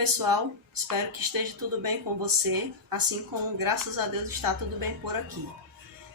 pessoal, espero que esteja tudo bem com você, assim como graças a Deus está tudo bem por aqui.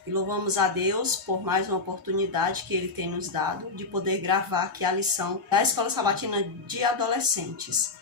E louvamos a Deus por mais uma oportunidade que Ele tem nos dado de poder gravar aqui a lição da Escola Sabatina de Adolescentes.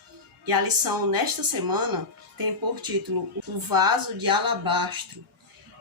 E a lição nesta semana tem por título O Vaso de Alabastro,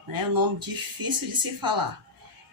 né? Um nome difícil de se falar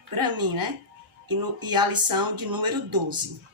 para mim, né? E a lição de número 12.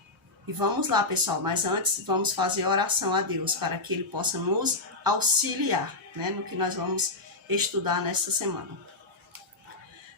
E vamos lá, pessoal, mas antes vamos fazer oração a Deus para que Ele possa nos auxiliar, né, no que nós vamos estudar nesta semana.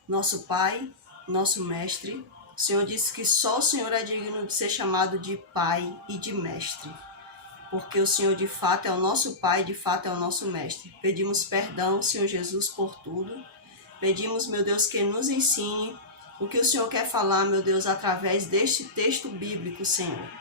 Nosso Pai, nosso Mestre, o Senhor disse que só o Senhor é digno de ser chamado de Pai e de Mestre, porque o Senhor de fato é o nosso Pai, de fato é o nosso Mestre. Pedimos perdão, Senhor Jesus, por tudo. Pedimos, meu Deus, que nos ensine o que o Senhor quer falar, meu Deus, através deste texto bíblico, Senhor.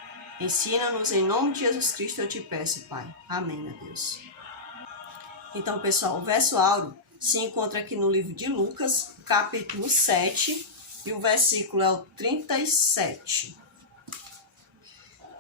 Ensina-nos em nome de Jesus Cristo, eu te peço, Pai. Amém, meu Deus. Então, pessoal, o verso áureo se encontra aqui no livro de Lucas, capítulo 7, e o versículo é o 37.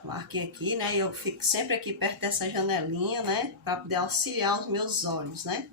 Marquei aqui, né? Eu fico sempre aqui perto dessa janelinha, né? Para poder auxiliar os meus olhos, né?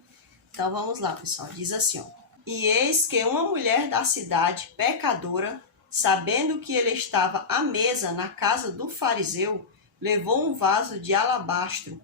Então, vamos lá, pessoal. Diz assim, ó. E eis que uma mulher da cidade, pecadora, sabendo que ele estava à mesa na casa do fariseu, levou um vaso de alabastro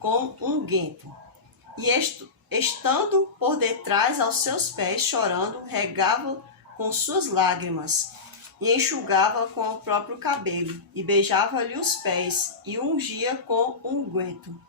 com unguento. E estando por detrás aos seus pés, chorando, regava com suas lágrimas, e enxugava com o próprio cabelo, e beijava-lhe os pés, e ungia com unguento.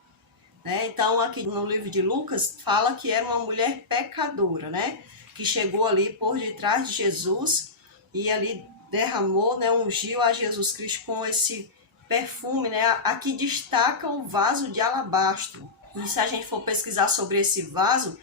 Né? Então, aqui no livro de Lucas, fala que era uma mulher pecadora, né? Que chegou ali por detrás de Jesus e ali derramou, né? Ungiu a Jesus Cristo com esse perfume, né? Aqui destaca o vaso de alabastro. E se a gente for pesquisar sobre esse vaso,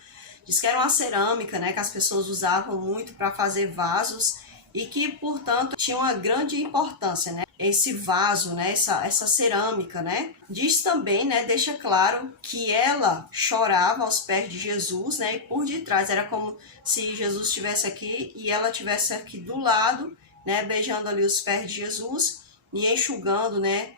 diz que era uma cerâmica, né? Que as pessoas usavam muito para fazer vasos e que, portanto, tinha uma grande importância, né? Esse vaso, né? Essa cerâmica, né? Diz também, né? Deixa claro que ela chorava aos pés de Jesus, né? E por detrás era como se Jesus estivesse aqui e ela estivesse aqui do lado, né? Beijando ali os pés de Jesus e enxugando, né?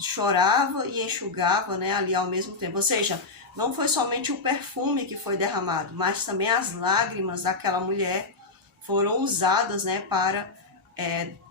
Chorava e enxugava, né? Ali ao mesmo tempo. Ou seja, não foi somente o perfume que foi derramado, mas também as lágrimas daquela mulher foram usadas, né, para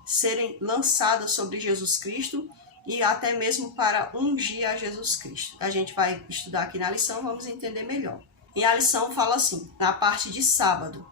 serem lançadas sobre Jesus Cristo e até mesmo para ungir a Jesus Cristo. A gente vai estudar aqui na lição, vamos entender melhor. E a lição fala assim, na parte de sábado.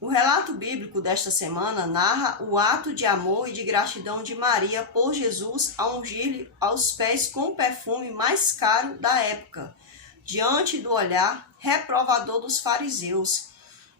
O relato bíblico desta semana narra o ato de amor e de gratidão de Maria por Jesus a ungir-lhe aos pés com o perfume mais caro da época, diante do olhar reprovador dos fariseus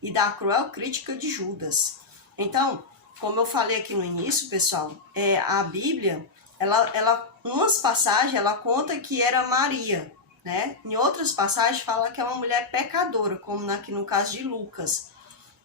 e da cruel crítica de Judas. Então, como eu falei aqui no início, pessoal, a Bíblia, ela umas passagens, ela conta que era Maria, né? Em outras passagens fala que é uma mulher pecadora, como aqui no caso de Lucas.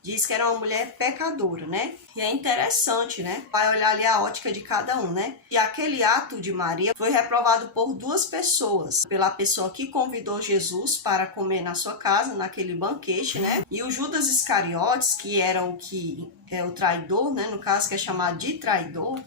Diz que era uma mulher pecadora, né? E é interessante, né? Vai olhar ali a ótica de cada um, né? E aquele ato de Maria foi reprovado por duas pessoas. Pela pessoa que convidou Jesus para comer na sua casa, naquele banquete, né? E o Judas Iscariotes, que era o traidor, né? No caso, que é chamado de traidor,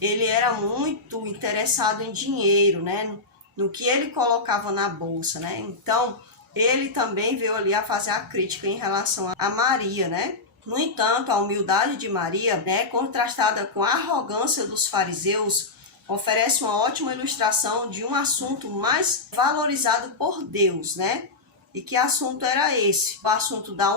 ele era muito interessado em dinheiro, né? No que ele colocava na bolsa, né? Então, ele também veio ali a fazer a crítica em relação a Maria, né? No entanto, a humildade de Maria, né, contrastada com a arrogância dos fariseus, oferece uma ótima ilustração de um assunto mais valorizado por Deus, né? E que assunto era esse? O assunto da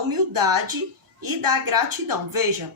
humildade e da gratidão. Veja,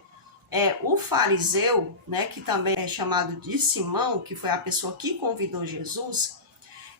o fariseu, né, que também é chamado de Simão, que foi a pessoa que convidou Jesus,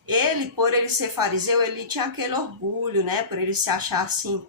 ele, por ele ser fariseu, ele tinha aquele orgulho, né? Por ele se achar assim,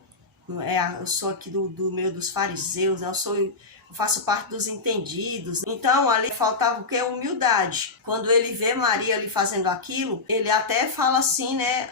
eu sou aqui do meio dos fariseus, eu faço parte dos entendidos. Então, ali faltava o quê? Humildade. Quando ele vê Maria ali fazendo aquilo, ele até fala assim, né?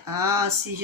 Se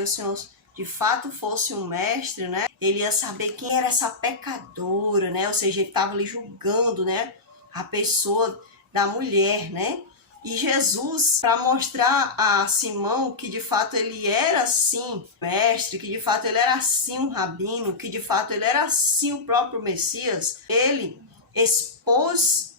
o Senhor de fato fosse um mestre, né? Ele ia saber quem era essa pecadora, né? Ou seja, ele estava ali julgando, né? A pessoa da mulher, né? E Jesus, para mostrar a Simão que de fato ele era sim mestre, que de fato ele era sim um rabino, que de fato ele era sim o próprio Messias, ele expôs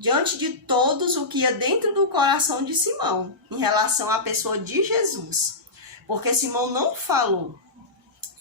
diante de todos o que ia dentro do coração de Simão em relação à pessoa de Jesus. Porque Simão não falou,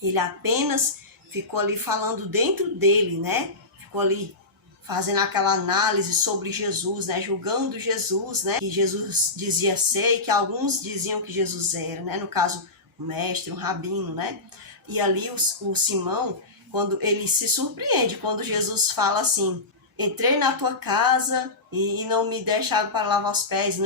ele apenas ficou ali falando dentro dele, né? Ficou ali fazendo aquela análise sobre Jesus, né? Julgando Jesus, né? Que Jesus dizia ser e que alguns diziam que Jesus era, né? No caso, o mestre, um rabino, né? E ali o Simão, quando ele se surpreende, quando Jesus fala assim, entrei na tua casa e não me deixa água para lavar os pés. No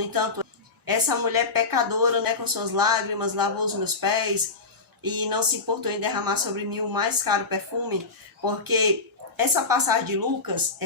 entanto, essa mulher pecadora, né, com suas lágrimas, lavou os meus pés e não se importou em derramar sobre mim o mais caro perfume, porque essa passagem de Lucas,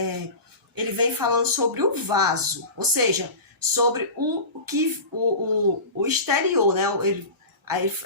ele vem falando sobre o vaso, ou seja, sobre o exterior, né?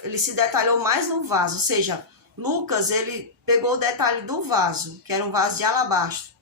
Ele se detalhou mais no vaso, ou seja, Lucas, ele pegou o detalhe do vaso, que era um vaso de alabastro,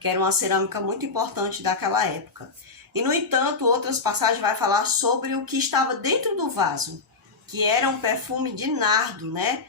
que era uma cerâmica muito importante daquela época. E, no entanto, outras passagens vai falar sobre o que estava dentro do vaso, que era um perfume de nardo, né?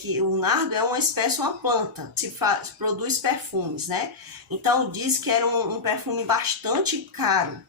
Que o nardo é uma espécie, uma planta, se produz perfumes, né? Então, diz que era um perfume bastante caro.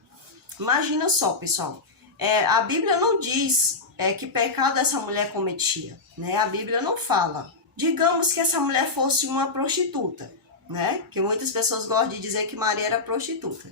Imagina só, pessoal, a Bíblia não diz que pecado essa mulher cometia, né? A Bíblia não fala. Digamos que essa mulher fosse uma prostituta, né? Que muitas pessoas gostam de dizer que Maria era prostituta.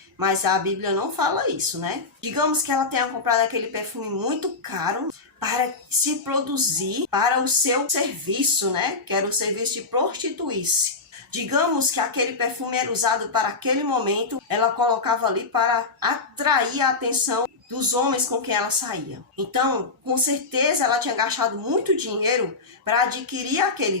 Mas a Bíblia não fala isso, né? Digamos que ela tenha comprado aquele perfume muito caro para se produzir para o seu serviço, né? Que era o serviço de prostituir-se. Digamos que aquele perfume era usado para aquele momento, ela colocava ali para atrair a atenção dos homens com quem ela saía. Então, com certeza, ela tinha gastado muito dinheiro para adquirir aquele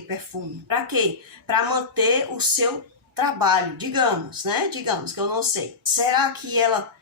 perfume. Para quê? Para manter o seu trabalho, digamos, né? Digamos que eu não sei. Será que ela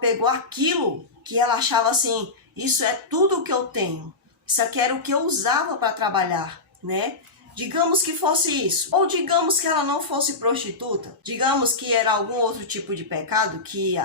pegou aquilo que ela achava assim, isso é tudo o que eu tenho. Isso aqui era o que eu usava para trabalhar, né? Digamos que fosse isso. Ou digamos que ela não fosse prostituta. Digamos que era algum outro tipo de pecado, que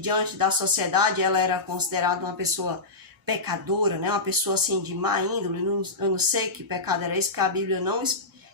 diante da sociedade ela era considerada uma pessoa pecadora, né? Uma pessoa assim de má índole. Eu não sei que pecado era esse, porque a Bíblia não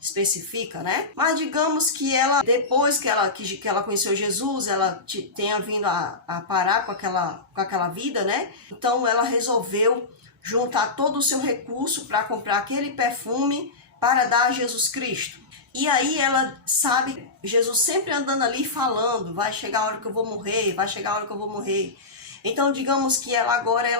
especifica, né? Mas digamos que ela, depois que ela conheceu Jesus, ela tenha vindo a parar com aquela vida, né? Então ela resolveu juntar todo o seu recurso para comprar aquele perfume para dar a Jesus Cristo. E aí ela sabe, Jesus sempre andando ali falando, vai chegar a hora que eu vou morrer, vai chegar a hora que eu vou morrer. Então digamos que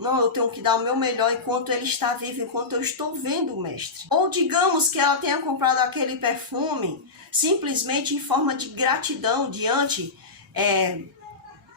não, eu tenho que dar o meu melhor enquanto ele está vivo, enquanto eu estou vendo o mestre. Ou digamos que ela tenha comprado aquele perfume simplesmente em forma de gratidão diante,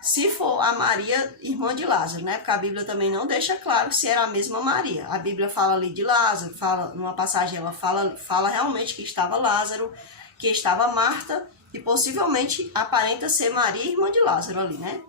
se for a Maria, irmã de Lázaro, né? Porque a Bíblia também não deixa claro se era a mesma Maria. A Bíblia fala ali de Lázaro, numa passagem ela fala realmente que estava Lázaro, que estava Marta, e possivelmente aparenta ser Maria, irmã de Lázaro ali, né?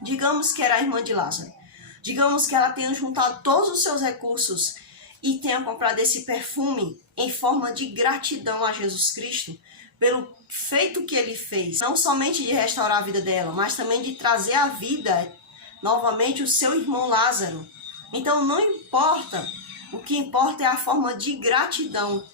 Digamos que era a irmã de Lázaro. Digamos que ela tenha juntado todos os seus recursos e tenha comprado esse perfume em forma de gratidão a Jesus Cristo pelo feito que ele fez, não somente de restaurar a vida dela, mas também de trazer à vida novamente o seu irmão Lázaro. Então não importa, o que importa é a forma de gratidão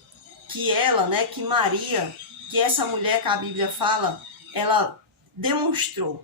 que ela, né, que Maria, que essa mulher que a Bíblia fala, ela demonstrou,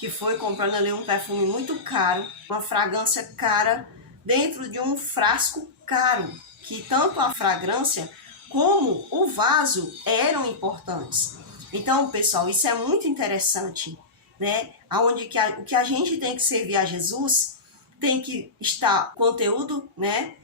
que foi comprando ali um perfume muito caro, uma fragrância cara, dentro de um frasco caro, que tanto a fragrância como o vaso eram importantes. Então, pessoal, isso é muito interessante, né? O que a gente tem que servir a Jesus tem que estar conteúdo, né?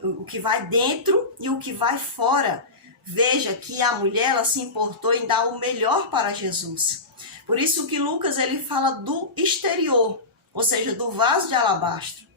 O que vai dentro e o que vai fora. Veja que a mulher ela se importou em dar o melhor para Jesus. Por isso que Lucas ele fala do exterior, ou seja, do vaso de alabastro.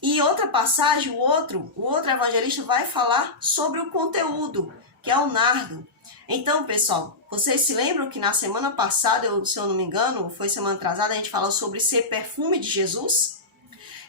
E outra passagem, o outro evangelista vai falar sobre o conteúdo, que é o nardo. Então, pessoal, vocês se lembram que na semana passada, se eu não me engano, foi semana atrasada, a gente falou sobre ser perfume de Jesus?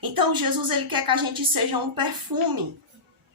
Então, Jesus ele quer que a gente seja um perfume,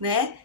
né?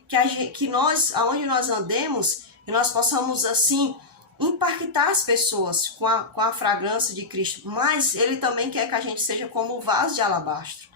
Que nós, aonde nós andemos, que nós possamos, assim, impactar as pessoas com a fragrância de Cristo. Mas ele também quer que a gente seja como o vaso de alabastro.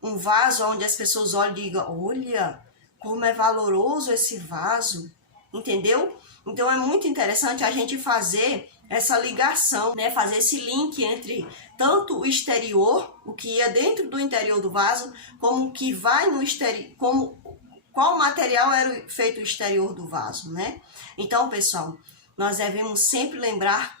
Um vaso onde as pessoas olham e digam, olha, como é valoroso esse vaso. entendeu? Então é muito interessante a gente fazer essa ligação, né? Fazer esse link entre tanto o exterior, o que ia dentro do interior do vaso, como o que vai no exterior, como qual material era feito o exterior do vaso, né? Então, pessoal, nós devemos sempre lembrar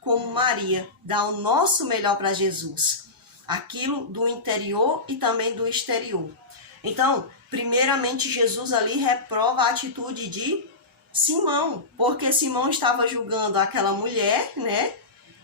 como Maria, dar o nosso melhor para Jesus, aquilo do interior e também do exterior. Então, primeiramente, Jesus ali reprova a atitude de Simão, porque Simão estava julgando aquela mulher, né?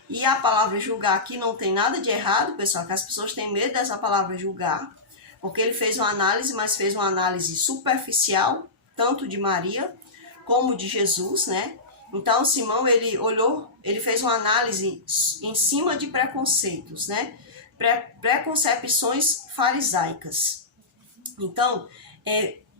E a palavra julgar aqui não tem nada de errado, pessoal, que as pessoas têm medo dessa palavra julgar, porque ele fez uma análise, mas fez uma análise superficial, tanto de Maria como de Jesus, né? Então, Simão, ele olhou, ele fez uma análise em cima de preconceitos, né? Preconcepções farisaicas. Então,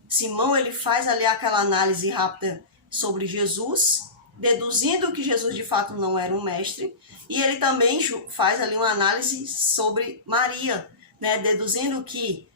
Simão, ele faz ali aquela análise rápida sobre Jesus, deduzindo que Jesus de fato não era um mestre, e ele também faz ali uma análise sobre Maria, né? Deduzindo que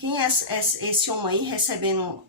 quem é esse homem aí recebendo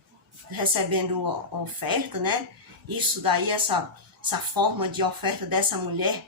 oferta, né? Isso daí, essa forma de oferta dessa mulher,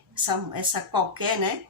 essa qualquer, né?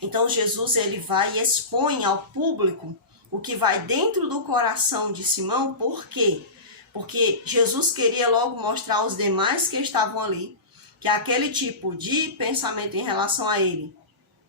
Então Jesus, ele vai e expõe ao público o que vai dentro do coração de Simão. Por quê? Porque Jesus queria logo mostrar aos demais que estavam ali que aquele tipo de pensamento em relação a ele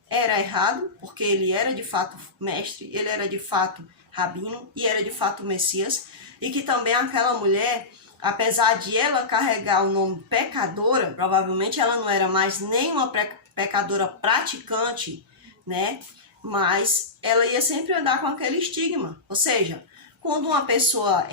era errado, porque ele era de fato mestre, ele era de fato rabino e era de fato Messias, e que também aquela mulher, apesar de ela carregar o nome pecadora, provavelmente ela não era mais nem uma pecadora praticante, né? Mas ela ia sempre andar com aquele estigma. Ou seja, quando uma pessoa,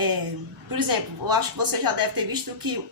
por exemplo, eu acho que você já deve ter visto que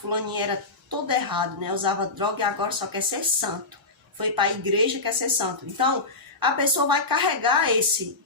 fulaninha era todo errado, né? Usava droga e agora só quer ser santo. Foi para a igreja e quer ser santo. Então, a pessoa vai carregar esse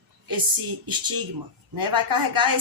estigma, né? Vai carregar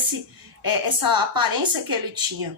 essa aparência que ele tinha,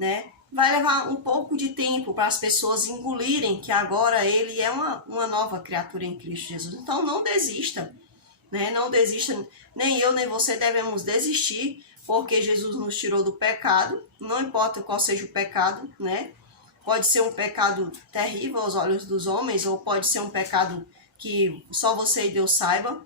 né? Vai levar um pouco de tempo para as pessoas engolirem que agora ele é uma nova criatura em Cristo Jesus. Então, não desista, né? Não desista, nem eu nem você devemos desistir, porque Jesus nos tirou do pecado, não importa qual seja o pecado, né? Pode ser um pecado terrível aos olhos dos homens, ou pode ser um pecado que só você e Deus saiba.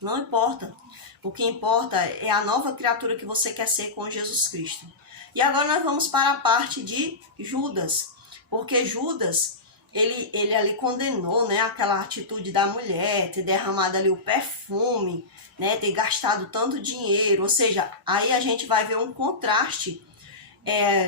Não importa. O que importa é a nova criatura que você quer ser com Jesus Cristo. E agora nós vamos para a parte de Judas. Porque Judas, ele ali condenou, né, aquela atitude da mulher, ter derramado ali o perfume, né, ter gastado tanto dinheiro. Ou seja, aí a gente vai ver um contraste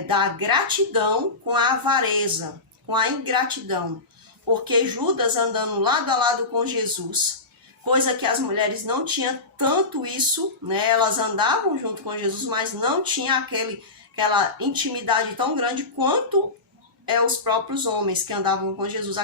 da gratidão com a avareza, com a ingratidão. Porque Judas andando lado a lado com Jesus, coisa que as mulheres não tinham tanto isso, né? Elas andavam junto com Jesus, mas não tinha aquela intimidade tão grande quanto os próprios homens que andavam com Jesus,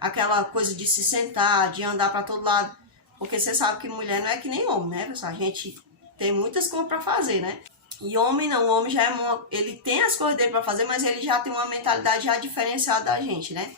aquela coisa de se sentar, de andar para todo lado. Porque você sabe que mulher não é que nem homem, né, pessoal? A gente tem muitas coisas para fazer, né? E homem não, o homem já ele tem as coisas dele para fazer, mas ele já tem uma mentalidade já diferenciada da gente, né?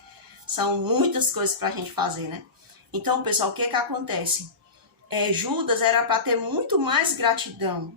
São muitas coisas para a gente fazer, né? Então, pessoal, o que acontece? Judas era para ter muito mais gratidão,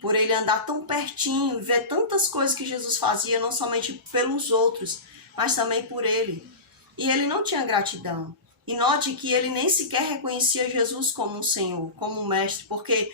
por ele andar tão pertinho, ver tantas coisas que Jesus fazia, não somente pelos outros, mas também por ele. E ele não tinha gratidão. E note que ele nem sequer reconhecia Jesus como um Senhor, como um mestre, porque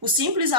o simples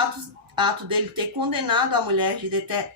ato dele ter condenado a mulher, de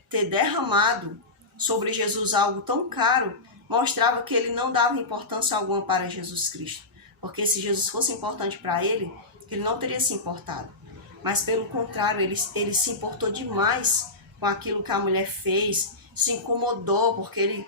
ter derramado sobre Jesus algo tão caro, mostrava que ele não dava importância alguma para Jesus Cristo. Porque se Jesus fosse importante para ele não teria se importado. Mas pelo contrário, ele se importou demais com aquilo que a mulher fez, se incomodou, porque ele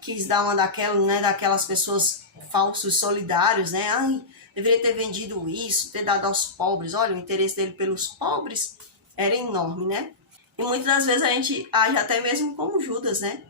quis dar uma daquelas pessoas falsos solidários, né? Deveria ter vendido isso, ter dado aos pobres. Olha, o interesse dele pelos pobres era enorme, né? E muitas das vezes a gente age até mesmo como Judas, né?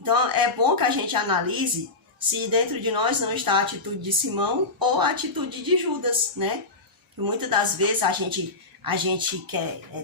Então é bom que a gente analise se dentro de nós não está a atitude de Simão ou a atitude de Judas, né? E muitas das vezes a gente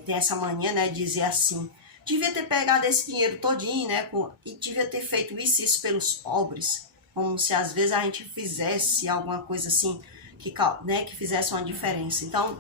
tem essa mania, né, de dizer assim, devia ter pegado esse dinheiro todinho, né, e devia ter feito isso pelos pobres, como se às vezes a gente fizesse alguma coisa assim, que fizesse uma diferença. Então,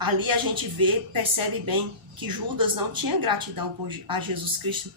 ali a gente percebe bem que Judas não tinha gratidão a Jesus Cristo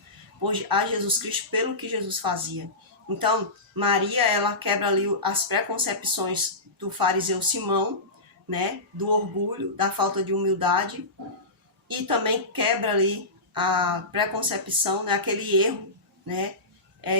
pelo que Jesus fazia. Então, Maria, ela quebra ali as preconcepções do fariseu Simão, né, do orgulho, da falta de humildade, e também quebra ali a preconcepção, né, aquele erro, né,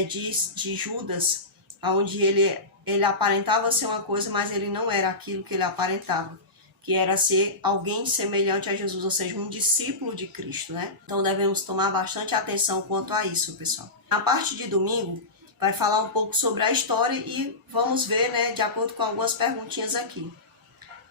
de Judas, onde ele aparentava ser uma coisa, mas ele não era aquilo que ele aparentava, que era ser alguém semelhante a Jesus, ou seja, um discípulo de Cristo, né? Então devemos tomar bastante atenção quanto a isso, pessoal. Na parte de domingo, vai falar um pouco sobre a história e vamos ver, né, de acordo com algumas perguntinhas aqui.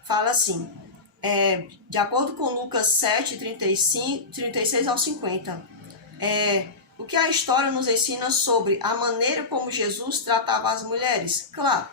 Fala assim, de acordo com Lucas 7, 36 ao 50, o que a história nos ensina sobre a maneira como Jesus tratava as mulheres? Claro,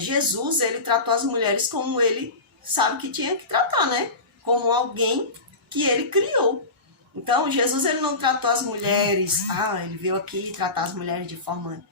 Jesus, ele tratou as mulheres como ele sabe que tinha que tratar, né? Como alguém que ele criou. Então, Jesus, ele não tratou as mulheres, ele veio aqui tratar as mulheres de forma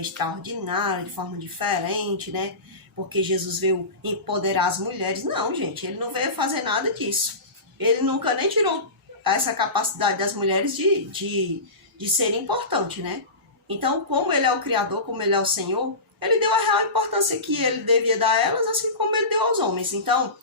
extraordinária, de forma diferente, né? Porque Jesus veio empoderar as mulheres. Não, gente, ele não veio fazer nada disso. Ele nunca nem tirou essa capacidade das mulheres de serem importantes, né? Então, como ele é o Criador, como ele é o Senhor, ele deu a real importância que ele devia dar a elas, assim como ele deu aos homens. Então,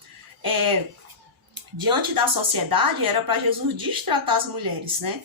diante da sociedade, era para Jesus destratar as mulheres, né?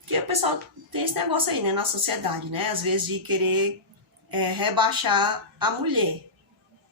Porque o pessoal tem esse negócio aí, né, na sociedade, né? Às vezes de querer rebaixar a mulher.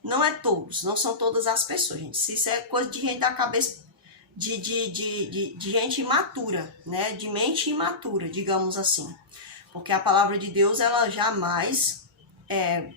Não é todos, não são todas as pessoas, gente. Isso é coisa de gente da cabeça, de gente imatura, né? De mente imatura, digamos assim. Porque a palavra de Deus, ela jamais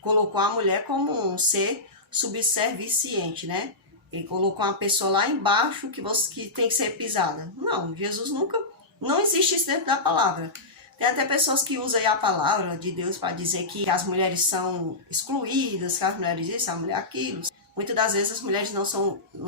colocou a mulher como um ser subserviente, né? Ele colocou uma pessoa lá embaixo que tem que ser pisada. Não, Jesus nunca... Não existe isso dentro da palavra. Tem até pessoas que usam aí a palavra de Deus para dizer que as mulheres são excluídas, que as mulheres isso, a mulher aquilo. Muitas das vezes as mulheres não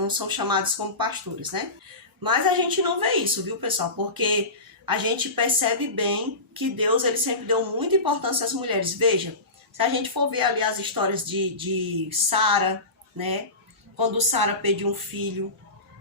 são chamadas como pastores, né? Mas a gente não vê isso, viu, pessoal? Porque a gente percebe bem que Deus, ele sempre deu muita importância às mulheres. Veja, se a gente for ver ali as histórias de Sara, né? Quando Sara pediu um filho,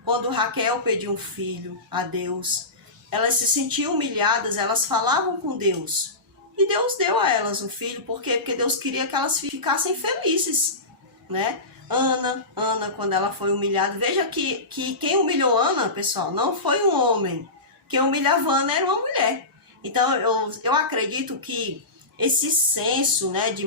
quando Raquel pediu um filho a Deus, elas se sentiam humilhadas, elas falavam com Deus. E Deus deu a elas um filho, por quê? Porque Deus queria que elas ficassem felizes, né? Ana, quando ela foi humilhada, veja que quem humilhou Ana, pessoal, não foi um homem. Quem humilhava Ana era uma mulher. Então, eu acredito que esse senso, né, de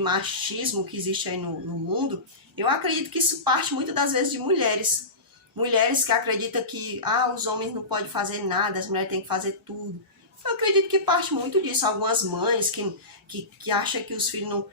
machismo que existe aí no mundo, eu acredito que isso parte muitas das vezes de mulheres. Mulheres que acreditam que os homens não podem fazer nada, as mulheres têm que fazer tudo. Eu acredito que parte muito disso. Algumas mães que acham que os filhos não...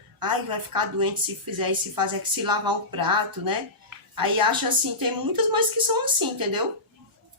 vai ficar doente se fizer isso, se fazer, se lavar um prato, né? Aí acha assim, tem muitas mães que são assim, entendeu?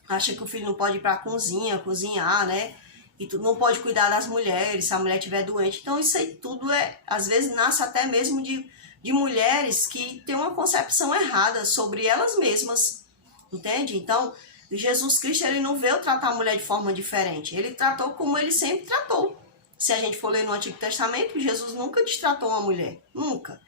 Acha que o filho não pode ir pra cozinha, cozinhar, né? E tu não pode cuidar das mulheres, se a mulher estiver doente. Então isso aí tudo às vezes nasce até mesmo de mulheres que têm uma concepção errada sobre elas mesmas, entende? Então, Jesus Cristo, ele não veio tratar a mulher de forma diferente. Ele tratou como ele sempre tratou. Se a gente for ler no Antigo Testamento, Jesus nunca destratou uma mulher. Nunca.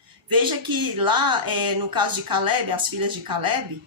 Veja que lá, no caso de Caleb, as filhas de Caleb,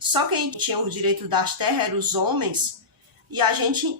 só quem tinha o direito das terras eram os homens. E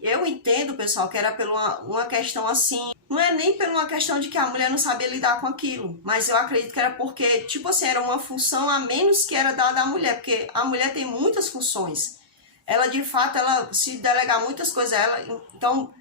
eu entendo, pessoal, que era por uma questão assim... Não é nem por uma questão de que a mulher não sabia lidar com aquilo. Mas eu acredito que era porque, tipo assim, era uma função a menos que era dada à mulher. Porque a mulher tem muitas funções. Ela, de fato, ela se delegar muitas coisas a ela. Então,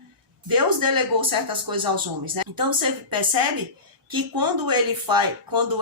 Deus delegou certas coisas aos homens, né? Então, você percebe que quando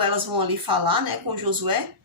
elas vão ali falar, né, com Josué,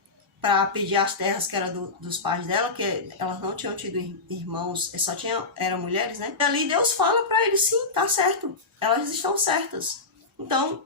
para pedir as terras que eram dos pais dela, que elas não tinham tido irmãos, eram mulheres, né? E ali Deus fala para eles, sim, tá certo, elas estão certas. Então,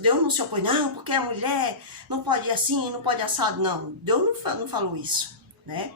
Deus não se opõe, não, porque a mulher não pode ir assim, não pode assado, não. Deus não falou isso, né?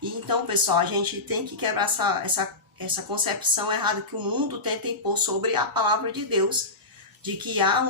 E então, pessoal, a gente tem que quebrar essa concepção errada que o mundo tenta impor sobre a palavra de Deus, de que há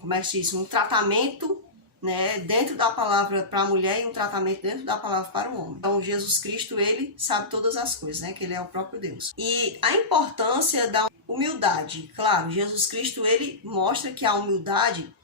como é que se diz? Um tratamento, né, dentro da palavra para a mulher e um tratamento dentro da palavra para o homem. Então, Jesus Cristo, ele sabe todas as coisas, né, que ele é o próprio Deus. E a importância da humildade. Claro, Jesus Cristo, ele mostra que a humildade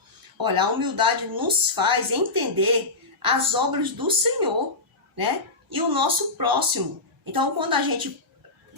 nos faz entender as obras do Senhor, né? E o nosso próximo. Então, quando a gente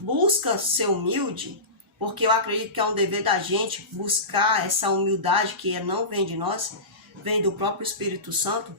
busca ser humilde, porque eu acredito que é um dever da gente buscar essa humildade que não vem de nós, vem do próprio Espírito Santo.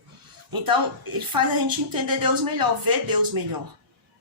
Então, ele faz a gente entender Deus melhor, ver Deus melhor,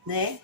né?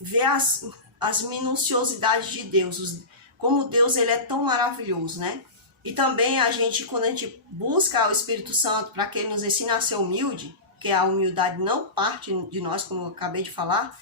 Ver as minuciosidades de Deus, como Deus ele é tão maravilhoso, né? E também a gente, quando a gente busca o Espírito Santo para que ele nos ensine a ser humilde, que a humildade não parte de nós, como eu acabei de falar,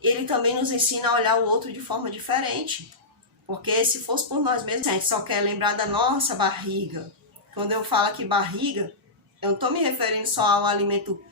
ele também nos ensina a olhar o outro de forma diferente. Porque se fosse por nós mesmos, a gente só quer lembrar da nossa barriga. Quando eu falo aqui barriga, eu não estou me referindo só ao alimento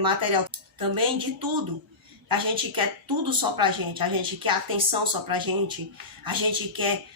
material, também de tudo. A gente quer tudo só pra gente, a gente quer atenção só pra gente, a gente quer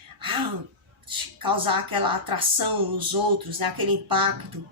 causar aquela atração nos outros, né? Aquele impacto.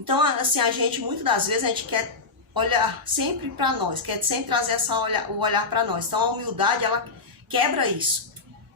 Então, assim, a gente, muitas das vezes, a gente quer olhar sempre para nós, quer sempre trazer o olhar para nós. Então, a humildade, ela quebra isso.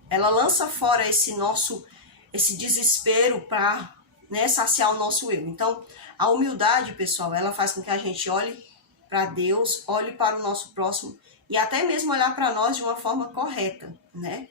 Ela lança fora esse desespero para, né, saciar o nosso eu. Então, a humildade, pessoal, ela faz com que a gente olhe para Deus, olhe para o nosso próximo e até mesmo olhar para nós de uma forma correta, né?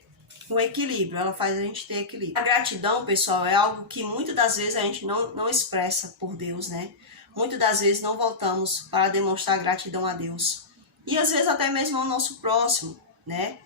Um equilíbrio, ela faz a gente ter equilíbrio. A gratidão, pessoal, é algo que muitas das vezes a gente não expressa por Deus, né? Muitas das vezes não voltamos para demonstrar gratidão a Deus. E às vezes até mesmo ao nosso próximo, né?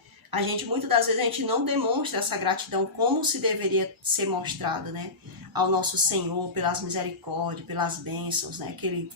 Muitas das vezes a gente não demonstra essa gratidão como se deveria ser mostrada, né? Ao nosso Senhor, pelas misericórdias, pelas bênçãos, né? Que Ele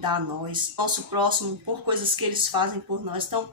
dá a nós. Nosso próximo, por coisas que eles fazem por nós. Então,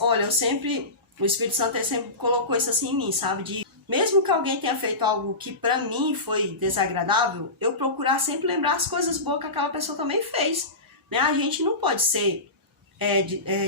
olha, o Espírito Santo sempre colocou isso assim em mim, sabe? Mesmo que alguém tenha feito algo que para mim foi desagradável, eu procurar sempre lembrar as coisas boas que aquela pessoa também fez, né? A gente não pode ser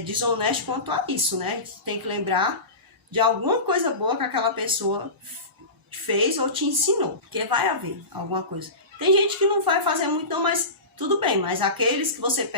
desonesto quanto a isso, né? A gente tem que lembrar de alguma coisa boa que aquela pessoa fez ou te ensinou, porque vai haver alguma coisa. Tem gente que não vai fazer muito não, mas tudo bem, mas aqueles que você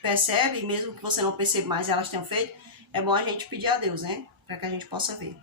percebe, mesmo que você não perceba mais elas tenham feito, é bom a gente pedir a Deus, né? Para que a gente possa ver.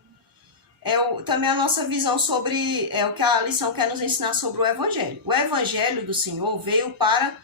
Também a nossa visão sobre o que a lição quer nos ensinar sobre o Evangelho. O Evangelho do Senhor veio para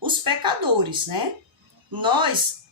os pecadores, né?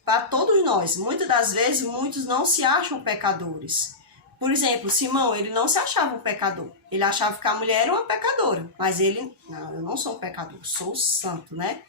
Para todos nós, muitas das vezes, muitos não se acham pecadores. Por exemplo, Simão, ele não se achava um pecador. Ele achava que a mulher era uma pecadora. Mas não, eu não sou um pecador, eu sou santo, né?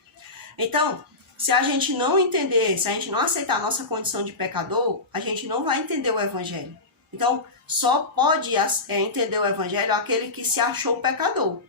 Então, se a gente não entender, se a gente não aceitar a nossa condição de pecador, a gente não vai entender o Evangelho. Então, só pode entender o Evangelho aquele que se achou pecador.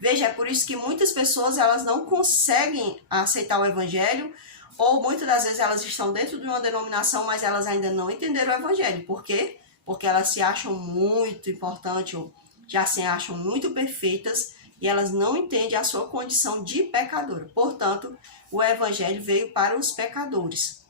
Veja, é por isso que muitas pessoas elas não conseguem aceitar o Evangelho, ou muitas das vezes elas estão dentro de uma denominação, mas elas ainda não entenderam o Evangelho. Por quê? Porque elas se acham muito importantes, ou já se acham muito perfeitas, e elas não entendem a sua condição de pecadora. Portanto, o Evangelho veio para os pecadores.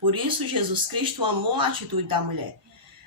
Por isso, Jesus Cristo amou a atitude da mulher.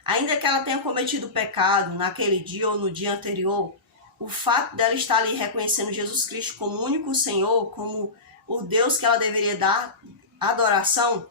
Ainda que ela tenha cometido pecado naquele dia ou no dia anterior, o fato dela estar ali reconhecendo Jesus Cristo como o único Senhor, como o Deus que ela deveria dar adoração,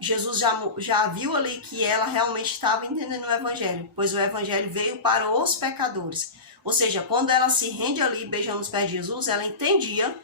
Jesus já viu ali que ela realmente estava entendendo o Evangelho, pois o Evangelho veio para os pecadores. Ou seja, quando ela se rende ali beijando os pés de Jesus, ela entendia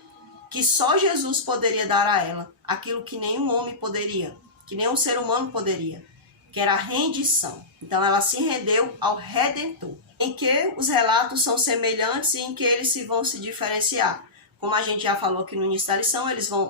que só Jesus poderia dar a ela aquilo que nenhum homem poderia, que nenhum ser humano poderia, que era a rendição. Então ela se rendeu ao Redentor, em que os relatos são semelhantes e em que eles vão se diferenciar. Como a gente já falou aqui no início da lição,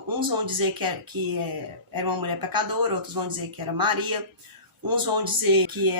uns vão dizer que era uma mulher pecadora, outros vão dizer que era Maria, uns vão dizer que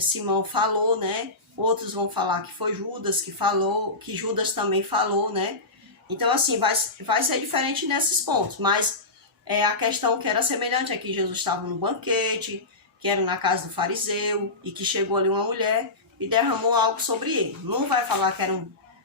Simão falou, né? Outros vão falar que foi Judas que falou, que Judas também falou, né? Então, assim, vai ser diferente nesses pontos, mas a questão que era semelhante é que Jesus estava no banquete, que era na casa do fariseu, e que chegou ali uma mulher e derramou algo sobre ele. Não vai falar que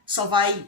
só vai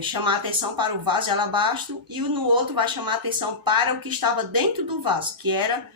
chamar atenção para o vaso de alabastro, e no outro vai chamar atenção para o que estava dentro do vaso, que era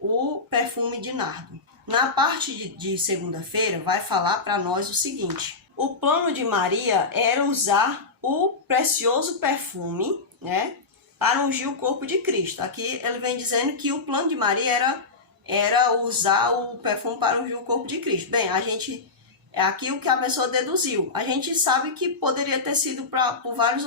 o perfume de nardo. Na parte de segunda-feira vai falar para nós o seguinte: o plano de Maria era usar o precioso perfume, né, para ungir o corpo de Cristo. Aqui ele vem dizendo que o plano de Maria era usar o perfume para ungir o corpo de Cristo. Bem, aqui o que a pessoa deduziu. A gente sabe que poderia ter sido por vários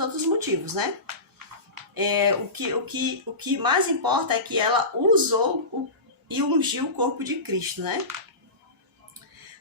outros motivos, né? o que mais importa é que ela usou e ungiu o corpo de Cristo, né?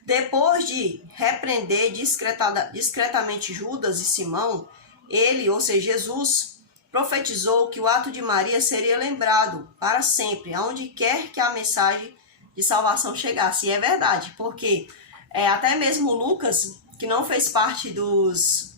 Depois de repreender discretamente Judas e Simão, ele, ou seja, Jesus, profetizou que o ato de Maria seria lembrado para sempre, aonde quer que a mensagem de salvação chegasse. E é verdade, porque até mesmo Lucas, que não fez parte dos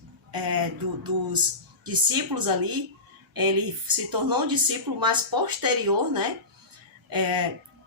discípulos ali, ele se tornou um discípulo mais posterior, né?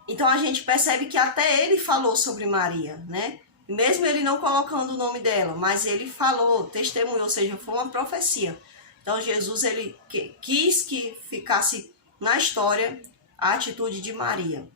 Então a gente percebe que até ele falou sobre Maria, né? Mesmo ele não colocando o nome dela, mas ele falou, testemunhou, ou seja, foi uma profecia. Então Jesus ele quis que ficasse na história a atitude de Maria.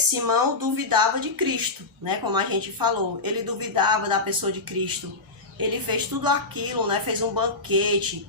Simão duvidava de Cristo, né? Como a gente falou, ele duvidava da pessoa de Cristo. Ele fez tudo aquilo, né? Fez um banquete.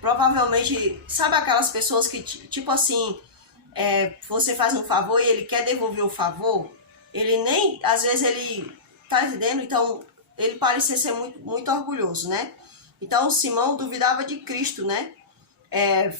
Provavelmente, sabe aquelas pessoas que, tipo assim, você faz um favor e ele quer devolver o favor? Ele nem, às vezes ele tá entendendo, então ele parecia ser muito, muito orgulhoso, né? Então Simão duvidava de Cristo, né?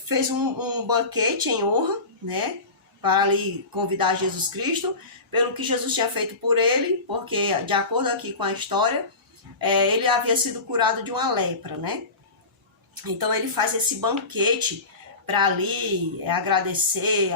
Fez um banquete em honra, né? Para ali convidar Jesus Cristo, pelo que Jesus tinha feito por ele, porque de acordo aqui com a história, ele havia sido curado de uma lepra, né? Então ele faz esse banquete para ali agradecer,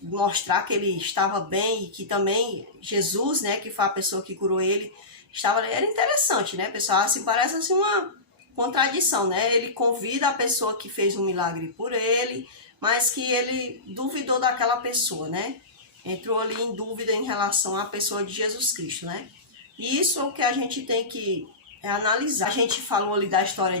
mostrar que ele estava bem e que também Jesus, né, que foi a pessoa que curou ele, estava ali. Era interessante, né, pessoal? Assim, parece assim uma contradição, né? Ele convida a pessoa que fez um milagre por ele, mas que ele duvidou daquela pessoa, né? Entrou ali em dúvida em relação à pessoa de Jesus Cristo, né? E isso é o que a gente tem que analisar. A gente falou ali da história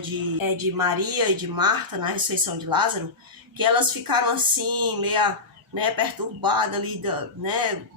de Maria e de Marta na ressurreição de Lázaro, que elas ficaram assim, meio, né, perturbadas ali, né,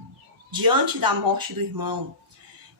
diante da morte do irmão.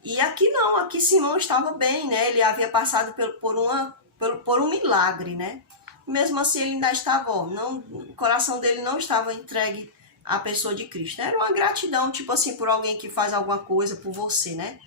E aqui não, aqui Simão estava bem, né? Ele havia passado por um milagre, né? Mesmo assim ele ainda estava, o coração dele não estava entregue à pessoa de Cristo. Era uma gratidão, tipo assim, por alguém que faz alguma coisa por você, né?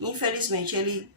Infelizmente ele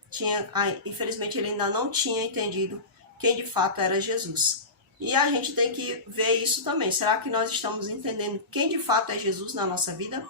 ainda não tinha entendido quem de fato era Jesus. E a gente tem que ver isso também. Será que nós estamos entendendo quem de fato é Jesus na nossa vida?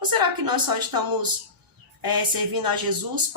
Ou será que nós só estamos servindo a Jesus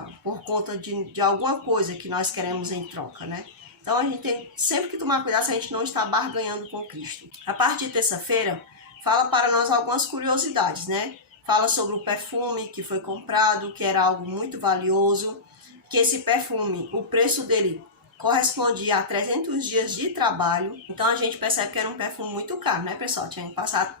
por conta de alguma coisa que nós queremos em troca, né? Então a gente tem sempre que tomar cuidado se a gente não está barganhando com Cristo. A partir de terça-feira, fala para nós algumas curiosidades, né? Fala sobre o perfume que foi comprado, que era algo muito valioso, que esse perfume, o preço dele correspondia a 300 dias de trabalho. Então a gente percebe que era um perfume muito caro, né, pessoal? Tinha que passar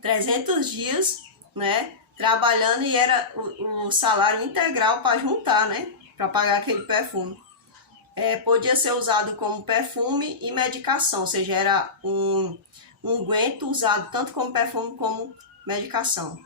300 dias, né, trabalhando e era o salário integral para juntar, né, para pagar aquele perfume. Podia ser usado como perfume e medicação, ou seja, era um unguento usado tanto como perfume como medicação.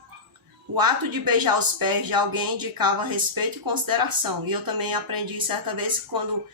O ato de beijar os pés de alguém indicava respeito e consideração. E eu também aprendi certa vez que quando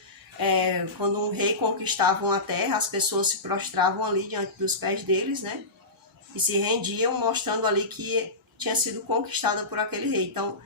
um rei conquistava uma terra, as pessoas se prostravam ali diante dos pés deles, né? E se rendiam, mostrando ali que tinha sido conquistada por aquele rei. Então,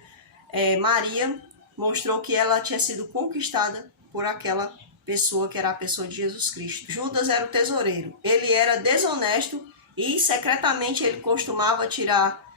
Maria mostrou que ela tinha sido conquistada por aquela pessoa que era a pessoa de Jesus Cristo. Judas era o tesoureiro. Ele era desonesto e secretamente ele costumava tirar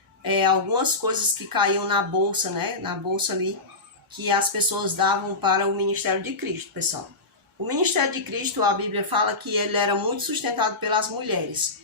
algumas coisas que caíam na bolsa, né? Na bolsa ali que as pessoas davam para o ministério de Cristo, pessoal. O ministério de Cristo, a Bíblia fala que ele era muito sustentado pelas mulheres.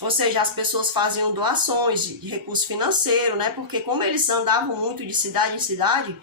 Ou seja, as pessoas faziam doações de recurso financeiro, né? Porque como eles andavam muito de cidade em cidade,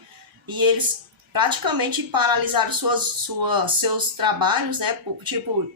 e eles praticamente paralisaram seus trabalhos, né? Tipo,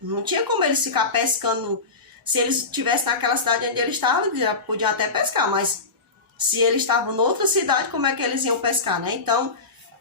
não tinha como eles ficar pescando. Se eles estivessem naquela cidade onde eles estavam, eles já podiam até pescar, mas se eles estavam em outra cidade, como é que eles iam pescar, né? Então,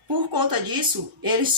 por conta disso, eles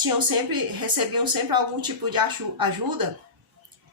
recebiam sempre algum tipo de ajuda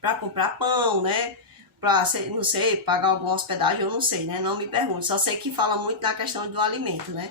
para comprar pão, né? Para, não sei, pagar alguma hospedagem, eu não sei, né? Não me pergunte. Só sei que fala muito na questão do alimento, né?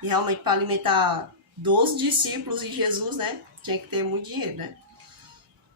E realmente para alimentar 12 discípulos e Jesus, né? Tinha que ter muito dinheiro, né?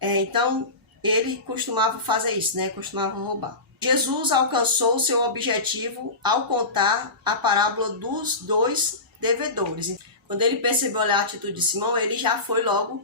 Então, ele costumava fazer isso, né? Costumava roubar. Jesus alcançou seu objetivo ao contar a parábola dos 2 devedores. Quando ele percebeu a atitude de Simão, ele já foi logo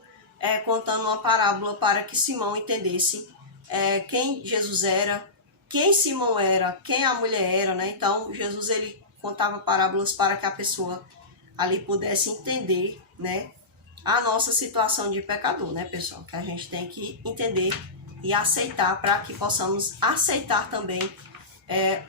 contando uma parábola para que Simão entendesse quem Jesus era, quem Simão era, quem a mulher era, né? Então, Jesus ele contava parábolas para que a pessoa ali pudesse entender, né, a nossa situação de pecador, né, pessoal? Que a gente tem que entender e aceitar para que possamos aceitar também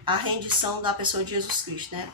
a rendição da pessoa de Jesus Cristo, né?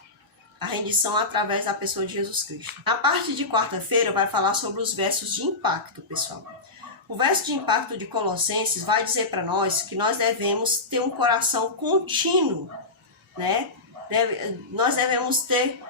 A rendição através da pessoa de Jesus Cristo. Na parte de quarta-feira vai falar sobre os versos de impacto, pessoal. O verso de impacto de Colossenses vai dizer para nós que nós devemos ter um coração contínuo, né? Nós devemos ter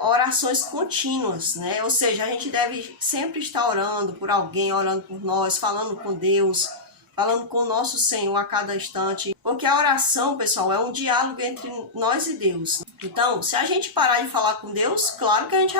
orações contínuas, né? Ou seja, a gente deve sempre estar orando por alguém, orando por nós, falando com Deus, falando com o nosso Senhor a cada instante. Porque a oração, pessoal, é um diálogo entre nós e Deus. Então, se a gente parar de falar com Deus, claro que a gente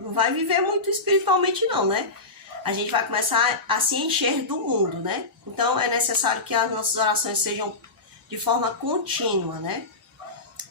não vai viver muito espiritualmente não, né? A gente vai começar a se encher do mundo, né? Então, é necessário que as nossas orações sejam de forma contínua, né?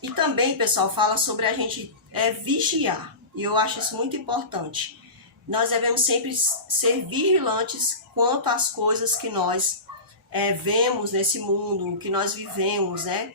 E também, pessoal, fala sobre a gente vigiar. E eu acho isso muito importante. Nós devemos sempre ser vigilantes quanto às coisas que nós vemos nesse mundo, que nós vivemos, né?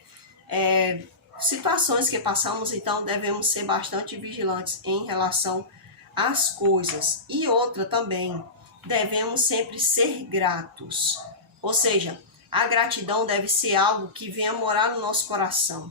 Situações que passamos, então devemos ser bastante vigilantes em relação às coisas. E outra também, devemos sempre ser gratos. Ou seja, a gratidão deve ser algo que venha morar no nosso coração,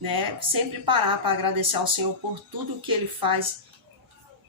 né? Sempre parar para agradecer ao Senhor por tudo que Ele faz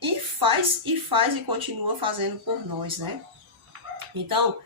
e continua fazendo por nós, né? Então,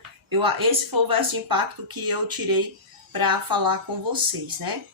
esse foi o verso de impacto que eu tirei para falar com vocês, né?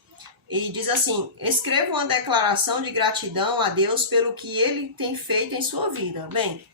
E diz assim: escreva uma declaração de gratidão a Deus pelo que Ele tem feito em sua vida. Bem,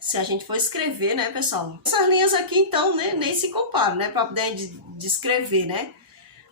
se a gente for escrever, né, pessoal? Essas linhas aqui, então, né, nem se comparam, né, para poder descrever, né?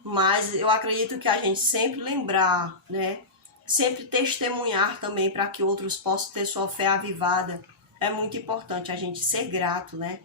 Mas eu acredito que a gente sempre lembrar, né? Sempre testemunhar também para que outros possam ter sua fé avivada. É muito importante a gente ser grato, né,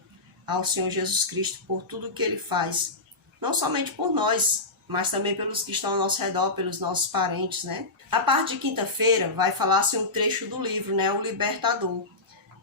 ao Senhor Jesus Cristo por tudo que Ele faz. Não somente por nós, mas também pelos que estão ao nosso redor, pelos nossos parentes, né? A parte de quinta-feira vai falar assim, um trecho do livro, né, O Libertador.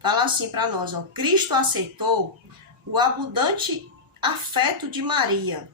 Fala assim para nós, ó: Cristo aceitou o abundante afeto de Maria.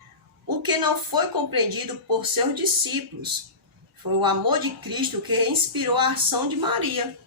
O que não foi compreendido por seus discípulos foi o amor de Cristo que inspirou a ação de Maria.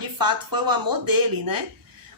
De fato, foi o amor dele, né?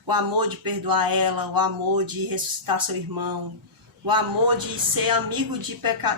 O amor de perdoar ela, o amor de ressuscitar seu irmão, o amor de ser amigo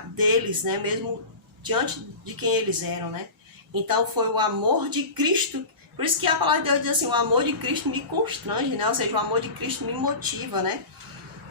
deles, né? Mesmo diante de quem eles eram, né? Então, foi o amor de Cristo. Por isso que a palavra de Deus diz assim: o amor de Cristo me constrange, né? Ou seja, o amor de Cristo me motiva, né?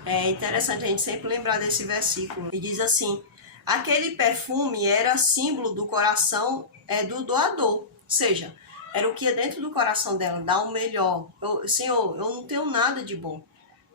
É interessante a gente sempre lembrar desse versículo. E diz assim: aquele perfume era símbolo do coração do doador. Ou seja, era o que ia dentro do coração dela, dar o melhor. Senhor, eu não tenho nada de bom,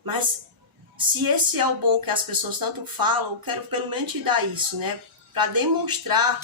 mas se esse é o bom que as pessoas tanto falam, eu quero pelo menos te dar isso, né? Para demonstrar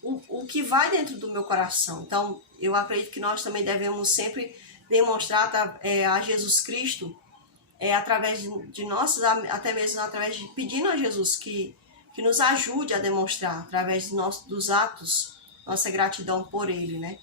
o que vai dentro do meu coração. Então, eu acredito que nós também devemos sempre demonstrar a Jesus Cristo, através de nossos, até mesmo através de pedindo a Jesus que nos ajude a demonstrar, através dos atos, nossa gratidão por Ele, né?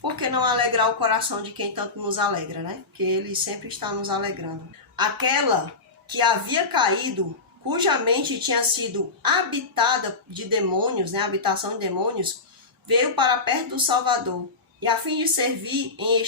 Por que não alegrar o coração de quem tanto nos alegra, né? Que Ele sempre está nos alegrando. Aquela que havia caído, cuja mente tinha sido habitada de demônios, né? Habitação de demônios, veio para perto do Salvador. E a fim de servir em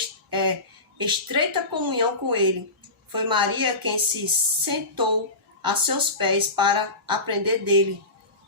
estreita comunhão com Ele, foi Maria quem se sentou a seus pés para aprender dele.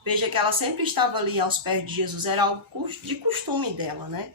Veja que ela sempre estava ali aos pés de Jesus, era algo de costume dela, né?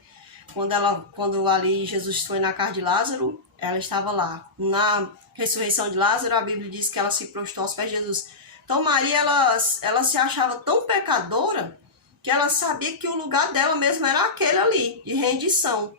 Quando ali Jesus foi na casa de Lázaro, ela estava lá. Na ressurreição de Lázaro, a Bíblia diz que ela se prostrou aos pés de Jesus. Então Maria, ela se achava tão pecadora que ela sabia que o lugar dela mesmo era aquele ali, de rendição.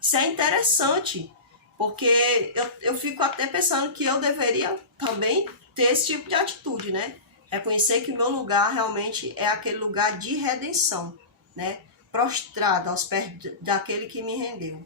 Isso é interessante, porque eu fico até pensando que eu deveria também ter esse tipo de atitude, né? Reconhecer que o meu lugar realmente é aquele lugar de redenção, né? Prostrado aos pés daquele que me rendeu.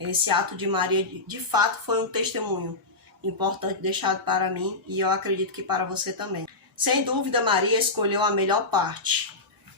Esse ato de Maria, de fato, foi um testemunho importante deixado para mim e eu acredito que para você também. Sem dúvida, Maria escolheu a melhor parte.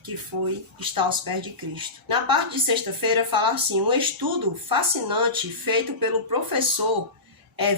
que foi estar aos pés de Cristo. Na parte de sexta-feira fala assim: um estudo fascinante feito pelo professor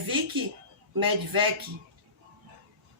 Vic Medvec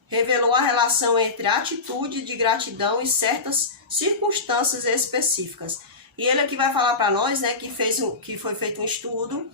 revelou a relação entre a atitude de gratidão e certas circunstâncias específicas. E ele aqui vai falar para nós, né, que foi feito um estudo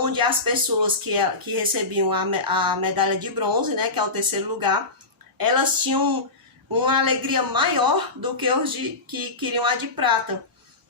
onde as pessoas que recebiam a medalha de bronze, né, que é o terceiro lugar, elas tinham uma alegria maior do que os que queriam a de prata.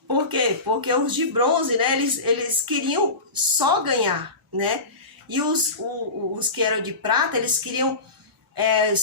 Por quê? Porque os de bronze, né, eles queriam só ganhar, né? E os que eram de prata, eles queriam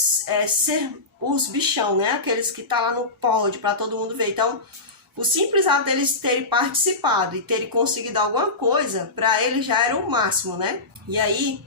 ser os bichão, né? Aqueles que tá lá no pódio para todo mundo ver. Então, o simples ato deles terem participado e terem conseguido alguma coisa, para eles já era o máximo, né? E aí,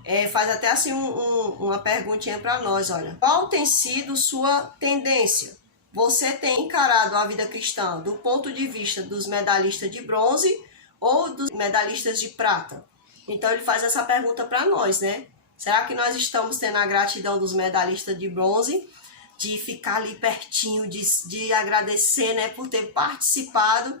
faz até assim uma perguntinha para nós, olha. Qual tem sido sua tendência? Você tem encarado a vida cristã do ponto de vista dos medalhistas de bronze ou dos medalhistas de prata? Então ele faz essa pergunta para nós, né? Será que nós estamos tendo a gratidão dos medalhistas de bronze, de ficar ali pertinho, de agradecer, né, por ter participado,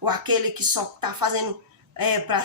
ou aquele que só está fazendo para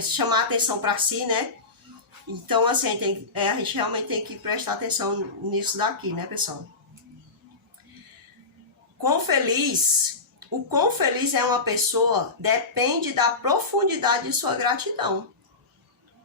chamar a atenção para si, né? Então, assim, a gente realmente tem que prestar atenção nisso daqui, né, pessoal? O quão feliz é uma pessoa depende da profundidade de sua gratidão.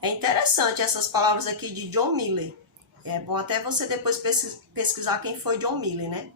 É interessante essas palavras aqui de John Miller. É bom até você depois pesquisar quem foi John Miller, né?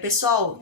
Pessoal,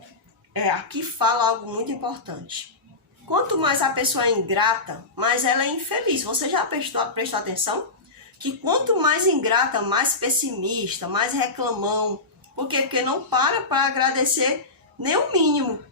aqui fala algo muito importante. Quanto mais a pessoa é ingrata, mais ela é infeliz. Você já prestou atenção? Que quanto mais ingrata, mais pessimista, mais reclamão. Por quê? Porque não para agradecer nem o mínimo.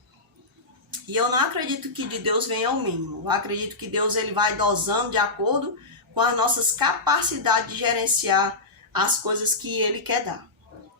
E eu não acredito que de Deus venha o mínimo. Eu acredito que Deus ele vai dosando de acordo com as nossas capacidades de gerenciar as coisas que ele quer dar.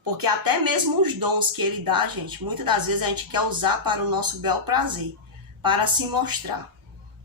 Porque até mesmo os dons que ele dá, gente, muitas das vezes a gente quer usar para o nosso bel prazer, para se mostrar,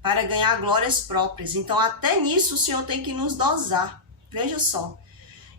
para ganhar glórias próprias. Então até nisso o Senhor tem que nos dosar. Veja só.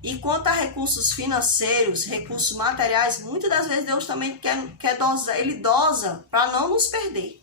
E quanto a recursos financeiros, recursos materiais, muitas das vezes Deus também quer dosar, ele dosa para não nos perder.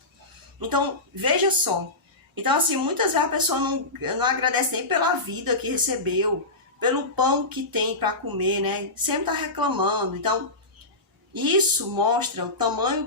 Então, veja só. Então, assim, muitas vezes a pessoa não agradece nem pela vida que recebeu, pelo pão que tem para comer, né? Sempre está reclamando. Então, isso mostra o tamanho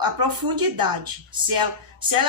a profundidade. Se ela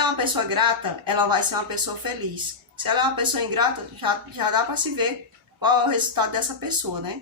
é uma pessoa grata, ela vai ser uma pessoa feliz. Se ela é uma pessoa ingrata, já dá para se ver qual é o resultado dessa pessoa, né?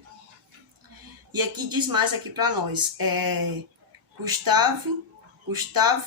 E aqui diz mais aqui para nós. Gustave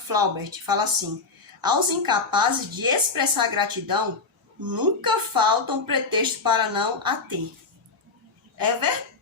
Flaubert fala assim: aos incapazes de expressar gratidão, nunca faltam pretextos para não a ter.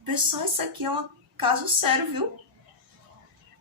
Pessoal, isso aqui é um caso sério, viu?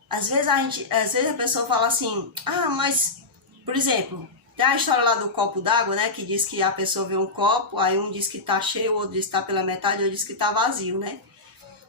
Às vezes a pessoa fala assim: mas, por exemplo, tem a história lá do copo d'água, né? Que diz que a pessoa vê um copo, aí um diz que tá cheio, o outro diz que tá pela metade, o outro diz que tá vazio, né?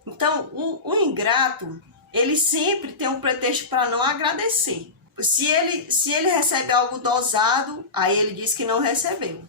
Então, o ingrato, ele sempre tem um pretexto para não agradecer. Se ele recebe algo dosado, aí ele diz que não recebeu.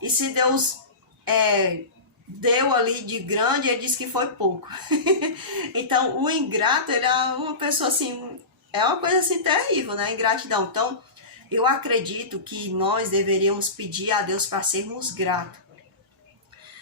E se Deus deu ali de grande, ele diz que foi pouco. Então, o ingrato, ele é uma pessoa assim, é uma coisa assim terrível, né? Ingratidão. Então, eu acredito que nós deveríamos pedir a Deus para sermos gratos.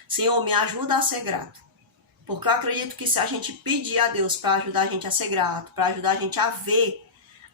Senhor, me ajuda a ser grato. Porque eu acredito que se a gente pedir a Deus para ajudar a gente a ser grato, para ajudar a gente a ver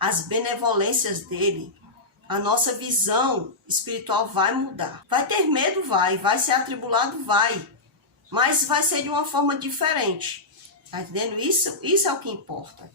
as benevolências dele, a nossa visão espiritual vai mudar. Vai ter medo? Vai ser atribulado? Vai. Mas vai ser de uma forma diferente. Tá entendendo? Isso é o que importa.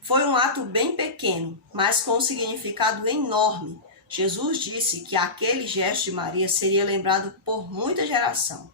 Foi um ato bem pequeno, mas com um significado enorme. Jesus disse que aquele gesto de Maria seria lembrado por muita geração.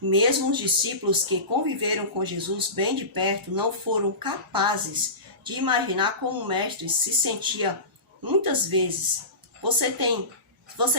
Mesmo os discípulos que conviveram com Jesus bem de perto não foram capazes de imaginar como o mestre se sentia muitas vezes. Você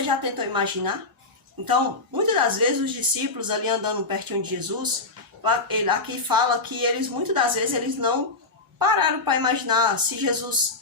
já tentou imaginar? Então, muitas das vezes os discípulos ali andando pertinho de Jesus, ele aqui fala que muitas das vezes eles não pararam para imaginar se Jesus,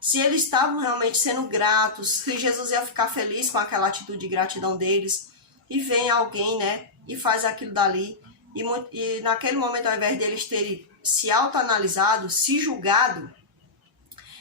se eles estavam realmente sendo gratos, se Jesus ia ficar feliz com aquela atitude de gratidão deles. E vem alguém, né, e faz aquilo dali, E naquele momento, ao invés deles terem se autoanalisado, se julgado,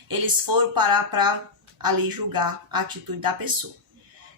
eles foram parar para ali julgar a atitude da pessoa.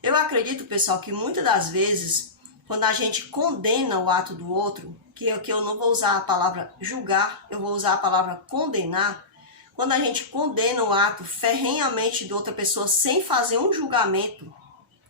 Eu acredito, pessoal, que muitas das vezes, quando a gente condena o ato do outro, que eu não vou usar a palavra julgar, eu vou usar a palavra condenar. Quando a gente condena o ato ferrenhamente de outra pessoa sem fazer um julgamento,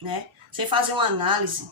né? Sem fazer uma análise,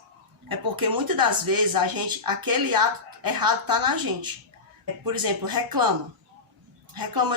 é porque muitas das vezes aquele ato errado está na gente. Por exemplo, reclama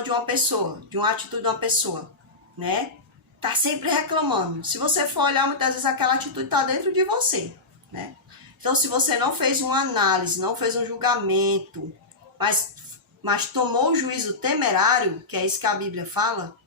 de uma pessoa, de uma atitude de uma pessoa, né? Tá sempre reclamando. Se você for olhar, muitas vezes aquela atitude está dentro de você, né? Então, se você não fez uma análise, não fez um julgamento, mas tomou um juízo temerário, que é isso que a Bíblia fala,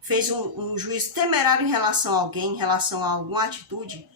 fez um juízo temerário em relação a alguém, em relação a alguma atitude,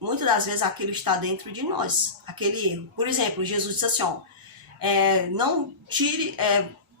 muitas das vezes aquilo está dentro de nós, aquele erro. Por exemplo, Jesus disse assim, ó, não tire,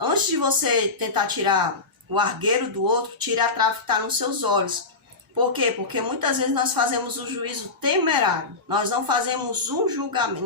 antes de você tentar tirar o argueiro do outro, tire a trave que está nos seus olhos. Por quê? Porque muitas vezes nós fazemos um juízo temerário, nós não fazemos um julgamento,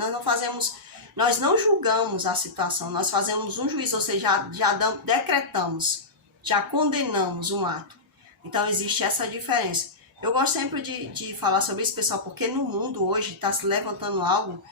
nós não julgamos a situação, nós fazemos um juízo, ou seja, já decretamos, já condenamos um ato. Então existe essa diferença. Eu gosto sempre de falar sobre isso, pessoal, porque no mundo hoje está se levantando algo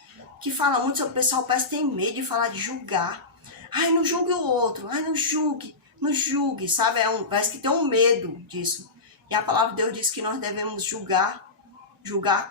que fala muito sobre o pessoal, parece que tem medo de falar de julgar. Ai, não julgue o outro, ai, não julgue, sabe? Parece que tem um medo disso. E a palavra de Deus diz que nós devemos julgar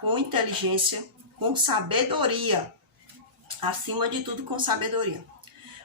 com inteligência, com sabedoria, acima de tudo com sabedoria.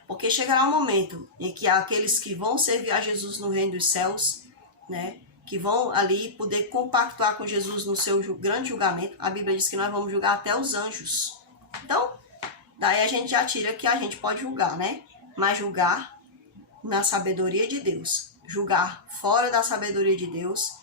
Porque chegará um momento em que aqueles que vão servir a Jesus no reino dos céus, né, que vão ali poder compactuar com Jesus no seu grande julgamento, a Bíblia diz que nós vamos julgar até os anjos. Então, daí a gente já tira que a gente pode julgar, né? Mas julgar na sabedoria de Deus. Julgar fora da sabedoria de Deus,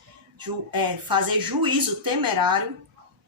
fazer juízo temerário,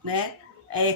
né?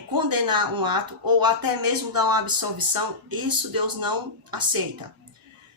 Condenar um ato ou até mesmo dar uma absolvição, isso Deus não aceita.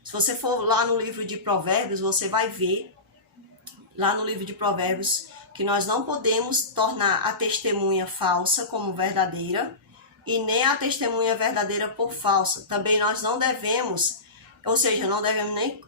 Se você for lá no livro de Provérbios, você vai ver lá no livro de Provérbios que nós não podemos tornar a testemunha falsa como verdadeira e nem a testemunha verdadeira por falsa. Também nós não devemos, ou seja, não devemos nem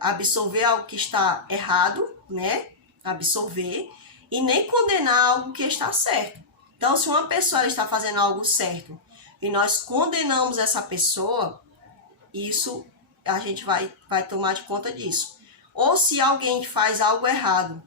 absorver algo que está errado, né? Absorver e nem condenar algo que está certo. Então, se uma pessoa está fazendo algo certo e nós condenamos essa pessoa, isso a gente vai tomar de conta disso. Ou se alguém faz algo errado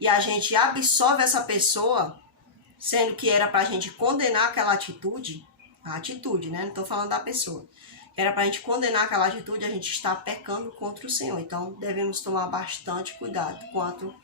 e a gente absolve essa pessoa, sendo que era para a gente condenar aquela atitude, a atitude, né? Não estou falando da pessoa. Era para a gente condenar aquela atitude, a gente está pecando contra o Senhor. Então, devemos tomar bastante cuidado quanto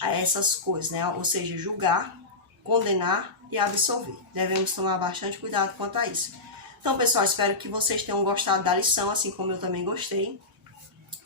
a essas coisas, né? Ou seja, julgar, condenar e absolver. Devemos tomar bastante cuidado quanto a isso. Então, pessoal, espero que vocês tenham gostado da lição, assim como eu também gostei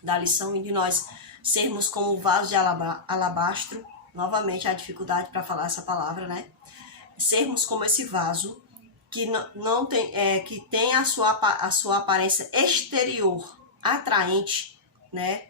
da lição e de nós sermos como o vaso de alabastro. Novamente, a dificuldade para falar essa palavra, né? Sermos como esse vaso que não tem, que tem a sua aparência exterior atraente, né?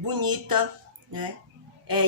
Bonita, né?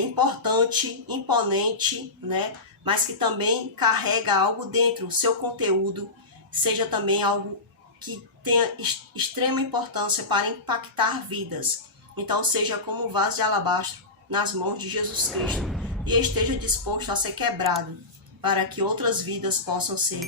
Importante, imponente, né? Mas que também carrega algo dentro, o seu conteúdo seja também algo que tenha extrema importância para impactar vidas. Então, seja como um vaso de alabastro nas mãos de Jesus Cristo e esteja disposto a ser quebrado para que outras vidas possam ser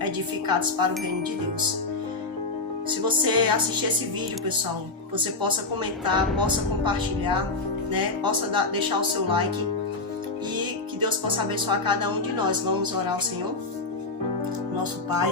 edificadas para o reino de Deus. Se você assistir esse vídeo, pessoal, você possa comentar, possa compartilhar, né? Possa deixar o seu like e que Deus possa abençoar cada um de nós. Vamos orar ao Senhor. Nosso Pai,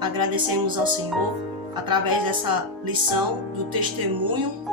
agradecemos ao Senhor através dessa lição do testemunho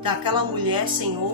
daquela mulher, Senhor,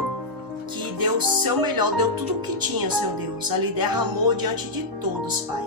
que deu o seu melhor, deu tudo o que tinha, Senhor Deus, ali derramou diante de todos, Pai.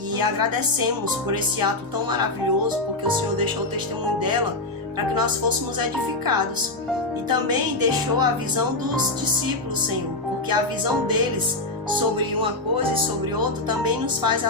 E agradecemos por esse ato tão maravilhoso, porque o Senhor deixou o testemunho dela para que nós fôssemos edificados. E também deixou a visão dos discípulos, Senhor, porque a visão deles sobre uma coisa e sobre outra também nos faz,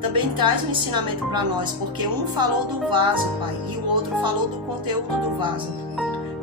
também traz um ensinamento para nós, porque um falou do vaso, Pai, e o outro falou do conteúdo do vaso.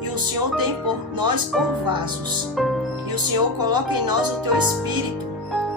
E o Senhor tem nós por vasos, e o Senhor coloca em nós o Teu Espírito.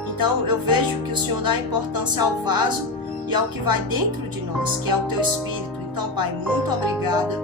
Então eu vejo que o Senhor dá importância ao vaso e ao que vai dentro de nós, que é o teu Espírito. Então, Pai, muito obrigada.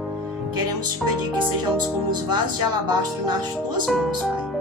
Queremos te pedir que sejamos como os vasos de alabastro nas tuas mãos, Pai.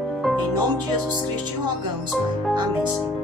Em nome de Jesus Cristo te rogamos, Pai. Amém, Senhor.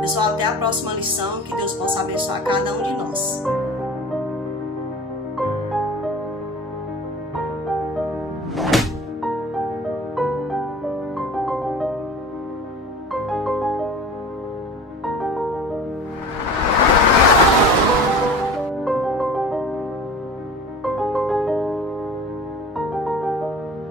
Pessoal, até a próxima lição. Que Deus possa abençoar cada um de nós.